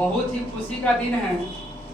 बहुत ही खुशी का दिन है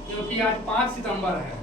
क्योंकि आज 5 सितंबर है।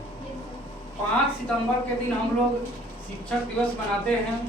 5 सितंबर के दिन हम लोग शिक्षक दिवस मनाते हैं।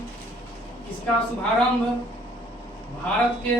इसका शुभारंभ भारत के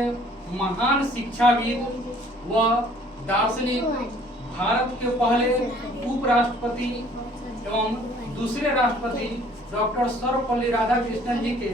महान शिक्षाविद व दार्शनिक, भारत के पहले उपराष्ट्रपति एवं दूसरे राष्ट्रपति डॉक्टर सर्वपल्ली राधाकृष्णन जी के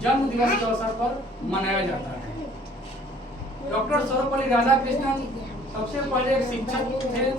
जन्म दिवस के अवसर पर मनाया जाता है। डॉक्टर सर्वपल्ली राधाकृष्णन सबसे पहले एक शिक्षक थे,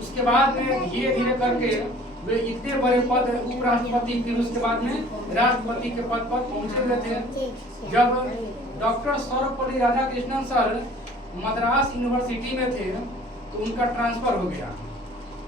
उसके बाद में धीरे धीरे करके वे इतने बड़े पद उपराष्ट्रपति, फिर उसके बाद में राष्ट्रपति के पद पर पहुंचे हुए थे। जब doctor Sarvepalli Radhakrishnan sir Madras university में थे तो उनका ट्रांसफर हो गया।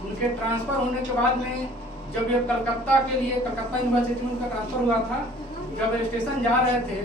उनके ट्रांसफर होने के बाद में जब ये कलकत्ता यूनिवर्सिटी में उनका ट्रांसफर हुआ था, जब स्टेशन जा रहे थे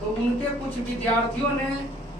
तो उनके कुछ विद्यार्थियों ने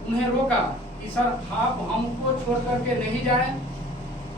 उन्हें रोका कि सर आप हमको छोड़ करके नहीं जाए,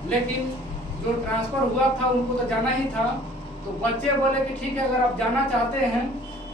लेकिन जो ट्रांसफर हुआ था उनको तो जाना ही था। तो बच्चे बोले कि ठीक है, अगर आप जाना चाहते हैं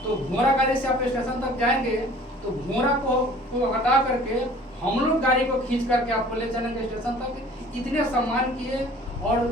तो घोड़ा गाड़ी से आप स्टेशन तक जाएंगे तो घोड़ा को हटा करके हम लोग गाड़ी को खींच करके आपको ले चलेंगे स्टेशन तक। इतने सम्मान किए और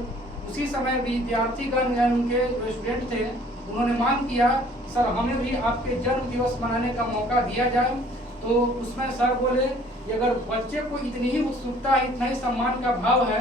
उसी समय विद्यार्थीगण उनके जो स्टूडेंट थे उन्होंने मांग किया सर हमें भी आपके जन्म दिवस मनाने का मौका दिया जाए। तो उसमें सर बोले कि अगर बच्चे को इतनी ही उत्सुकता, इतना ही सम्मान का भाव है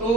तो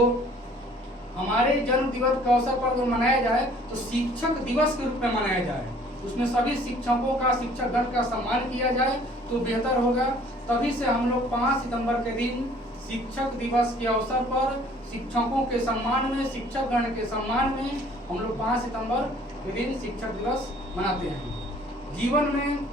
हमारे जन्म दिवस के अवसर पर अगर मनाया जाए तो शिक्षक दिवस के रूप में मनाया जाए, उसमें सभी शिक्षकों का, शिक्षकगण का सम्मान किया जाए तो बेहतर होगा। तभी से हम लोग 5 सितंबर के दिन शिक्षक दिवस के अवसर पर शिक्षकों के सम्मान में, शिक्षकगण के सम्मान में हम लोग 5 सितंबर के दिन शिक्षक दिवस मनाते हैं। जीवन में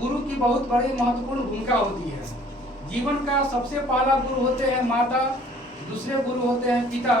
गुरु की बहुत बड़ी महत्वपूर्ण भूमिका होती है। जीवन का सबसे पहला गुरु होते हैं माता, दूसरे गुरु होते हैं पिता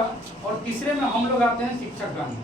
और तीसरे में हम लोग आते हैं शिक्षकगण।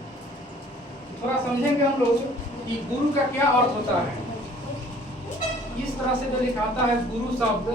थोड़ा समझेंगे हम लोग कि गुरु का क्या अर्थ होता है। इस तरह से जो लिखाता है गुरु शब्द,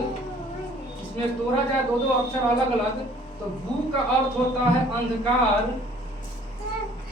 इसमें तोड़ा जाए दो अक्षर अलग अलग, तो गु का अर्थ होता है अंधकार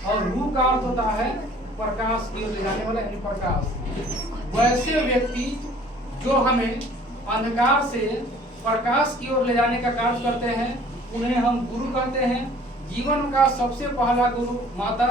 और रू का अर्थ होता है प्रकाश की ओर ले जाने वाला, यानी प्रकाश। वैसे व्यक्ति जो हमें अंधकार से प्रकाश की ओर ले जाने का कार्य करते हैं उन्हें हम गुरु कहते हैं। जीवन का सबसे पहला गुरु माता,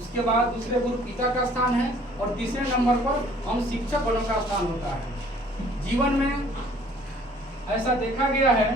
उसके बाद दूसरे गुरु पिता का स्थान है और तीसरे नंबर पर हम शिक्षक गणों का स्थान होता है। जीवन में ऐसा देखा गया है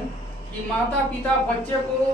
कि माता पिता बच्चे को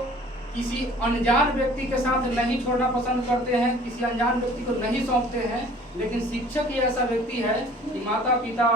किसी अनजान व्यक्ति के साथ नहीं छोड़ना पसंद करते हैं, किसी अनजान व्यक्ति को नहीं सौंपते हैं, लेकिन शिक्षक ही ऐसा व्यक्ति है कि माता पिता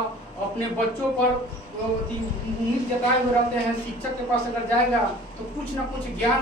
अपने बच्चों पर उम्मीद जताए हुए रहते हैं। शिक्षक के पास अगर जाएगा तो कुछ ना कुछ ज्ञान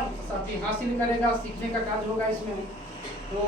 हासिल करेगा, सीखने का कार्य होगा इसमें। तो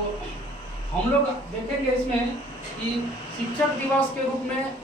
हम लोग देखेंगे इसमें कि शिक्षक दिवस के रूप में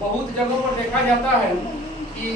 बहुत जगहों पर देखा जाता है कि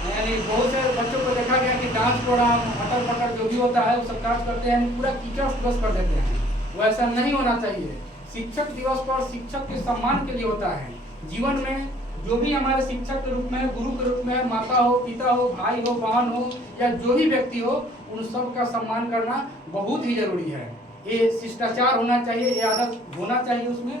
यानी बहुत से बच्चों को देखा गया कि डांस प्रोग्राम, अटर पटर जो भी होता है वो सब कार्य करते हैं, पूरा टीचर्स दिवस कर देते हैं। वो ऐसा नहीं होना चाहिए। शिक्षक दिवस पर शिक्षक के सम्मान के लिए होता है। जीवन में जो भी हमारे शिक्षक के रूप में, गुरु के रूप में, माता हो, पिता हो, भाई हो, बहन हो या जो भी व्यक्ति हो, उन सब का सम्मान करना बहुत ही जरूरी है। ये शिष्टाचार होना चाहिए, ये आदत होना चाहिए, उसमें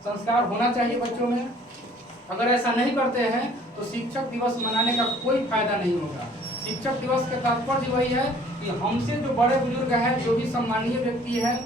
संस्कार होना चाहिए बच्चों में। अगर ऐसा नहीं करते हैं तो शिक्षक दिवस मनाने का कोई फायदा नहीं होगा। शिक्षक दिवस का तात्पर्य वही है कि हमसे जो बड़े बुजुर्ग हैं, जो भी सम्मानीय व्यक्ति हैं,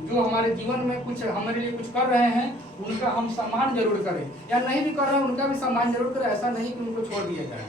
जो हमारे जीवन में कुछ हमारे लिए कुछ कर रहे हैं, उनका हम सम्मान जरूर करें, या नहीं भी कर रहे हैं उनका भी सम्मान जरूर करें। ऐसा नहीं कि उनको छोड़ दिया जाए।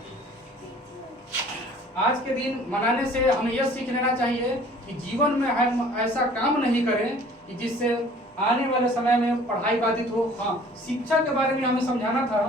आज के दिन मनाने से हमें यह सीख लेना चाहिए कि जीवन में हम ऐसा काम नहीं करें कि जिससे आने वाले समय में पढ़ाई बाधित हो। हाँ, शिक्षा के बारे में हमें समझाना था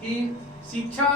कि शिक्षा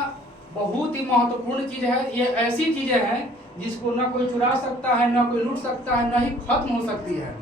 बहुत ही महत्वपूर्ण चीज है। ये ऐसी चीजें हैं जिसको ना कोई चुरा सकता है, ना कोई लूट सकता है, ना ही खत्म हो सकती है।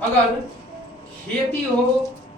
अगर खेती हो,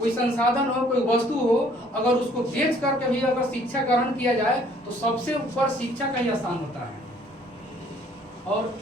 कोई संसाधन हो, कोई वस्तु हो, अगर उसको बेच करके भी अगर शिक्षा ग्रहण किया जाए तो सबसे ऊपर शिक्षा का ही स्थान होता है। और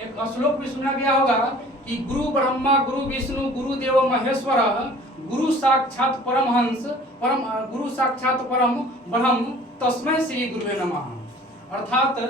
एक श्लोक भी सुना गया होगा कि गुरु ब्रह्मा गुरु विष्णु गुरु देव महेश्वर गुरु साक्षात परमहंस गुरु साक्षात परम ब्रह्म तस्मै श्री गुरुवे नमः। अर्थात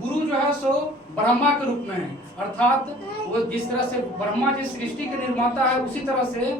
गुरु जो है सो ब्रह्मा के रूप में है, अर्थात वो जिस तरह से ब्रह्मा जी सृष्टि के निर्माता है, उसी तरह से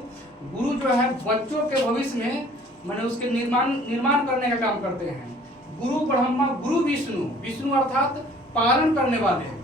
गुरु जो है बच्चों के भविष्य में माने उसके निर्माण करने का काम करते हैं। गुरु ब्रह्मा गुरु विष्णु, विष्णु अर्थात पालन करने वाले हैं।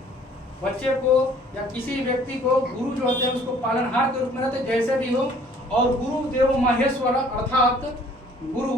बच्चे को या किसी व्यक्ति को गुरु जो होते हैं उसको पालनहार के रूप में रहते जैसे भी हो। और गुरुदेव महेश्वर अर्थात गुरु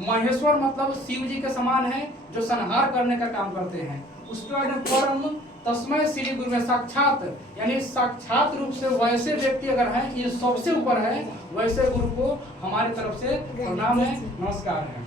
महेश्वर मतलब शिव जी के समान है जो संहार करने का काम करते हैं। उसके बाद में परम तस्मै श्री गुरु में साक्षात यानी साक्षात रूप से वैसे व्यक्ति अगर हैं ये सबसे ऊपर है, वैसे गुरु को हमारी तरफ से प्रणाम है, नमस्कार है।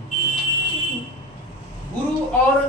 गुरु और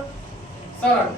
सड़क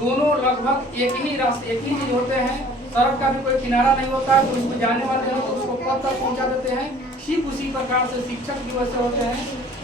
दोनों लगभग एक ही रास्ते एक ही चीज होते हैं। सड़क का भी कोई किनारा नहीं होता है, तो उसको जाने वाले हैं तो उसको पद तक पहुंचा देते हैं। ठीक उसी प्रकार से शिक्षक भी वैसे होते हैं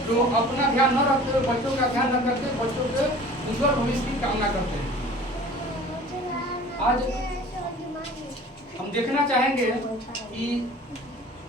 जो अपना ध्यान न रखते हुए बच्चों का ध्यान न करते, बच्चों के उज्जवल भविष्य की कामना करते हैं। आज हम देखना चाहेंगे कि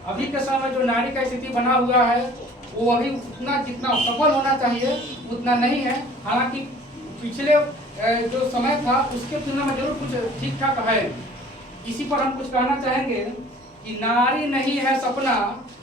अभी के समय जो नारी का स्थिति बना हुआ है वो अभी उतना जितना सफल होना चाहिए उतना नहीं है। हालांकि पिछले जो समय था उसके तुलना में जरूर कुछ ठीक ठाक है। इसी पर हम कुछ कहना चाहेंगे कि नारी नहीं है सपना,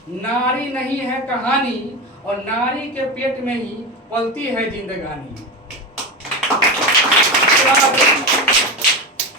नारी नहीं है कहानी, और नारी के पेट में ही पलती है जिंदगानी।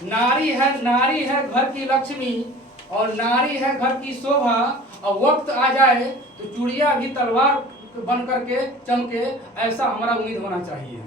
नारी है घर की लक्ष्मी, और नारी है घर की शोभा, और वक्त आ जाए तो चूड़िया भी तलवार बन करके चमके, ऐसा हमारा उम्मीद होना चाहिए।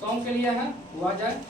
सॉन्ग के लिए है वो आ जाए।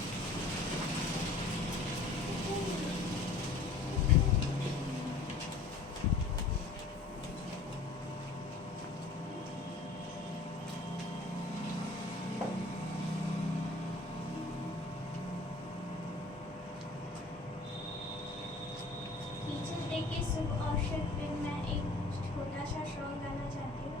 के शुभ अवसर पे मैं एक छोटा सा सॉन्ग गाना चाहती हूँ।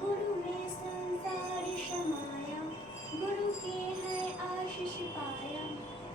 गुरु में संसार समाया, गुरु के है आशीष पाया,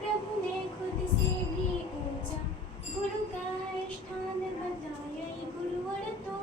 प्रभु ने खुद से भी ऊंचा गुरु का है स्थान बताया। ये गुरुवर तो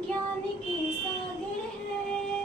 ज्ञान के सागर है,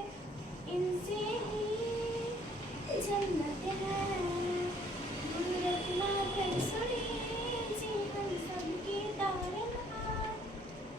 इनसे ही जन्नत है।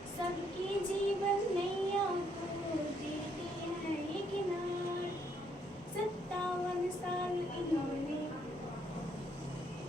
सबकी जीवन नैया को देते हैं ये किनार। 57 साल इन्होंने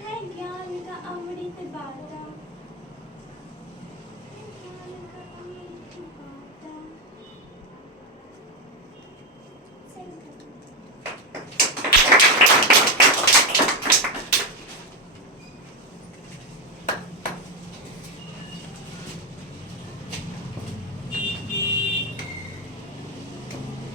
है ज्ञान का अमृत बांटा, ज्ञान का अमृत बांटा।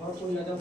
और कोई ज्यादा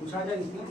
पूछा जाए इसमें?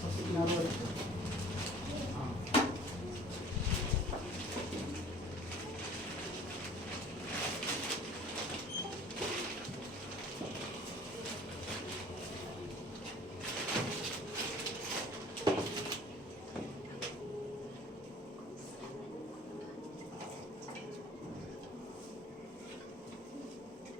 सबसे किनारे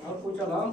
और कुछ चलाओ।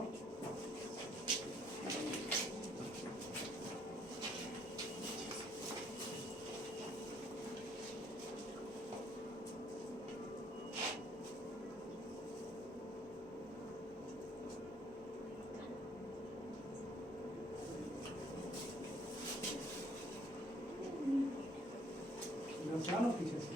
पीछे से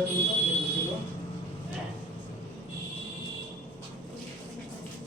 इधर तुम सब एक दूसरे को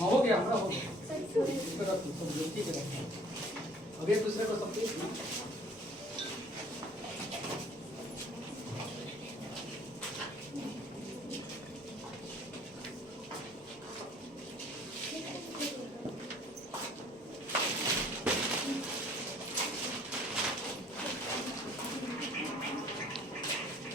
हाँ, हो गया हमारा हो गया। इस पर रख दो, सब ठीक है। अब एक दूसरे को सब ठीक ना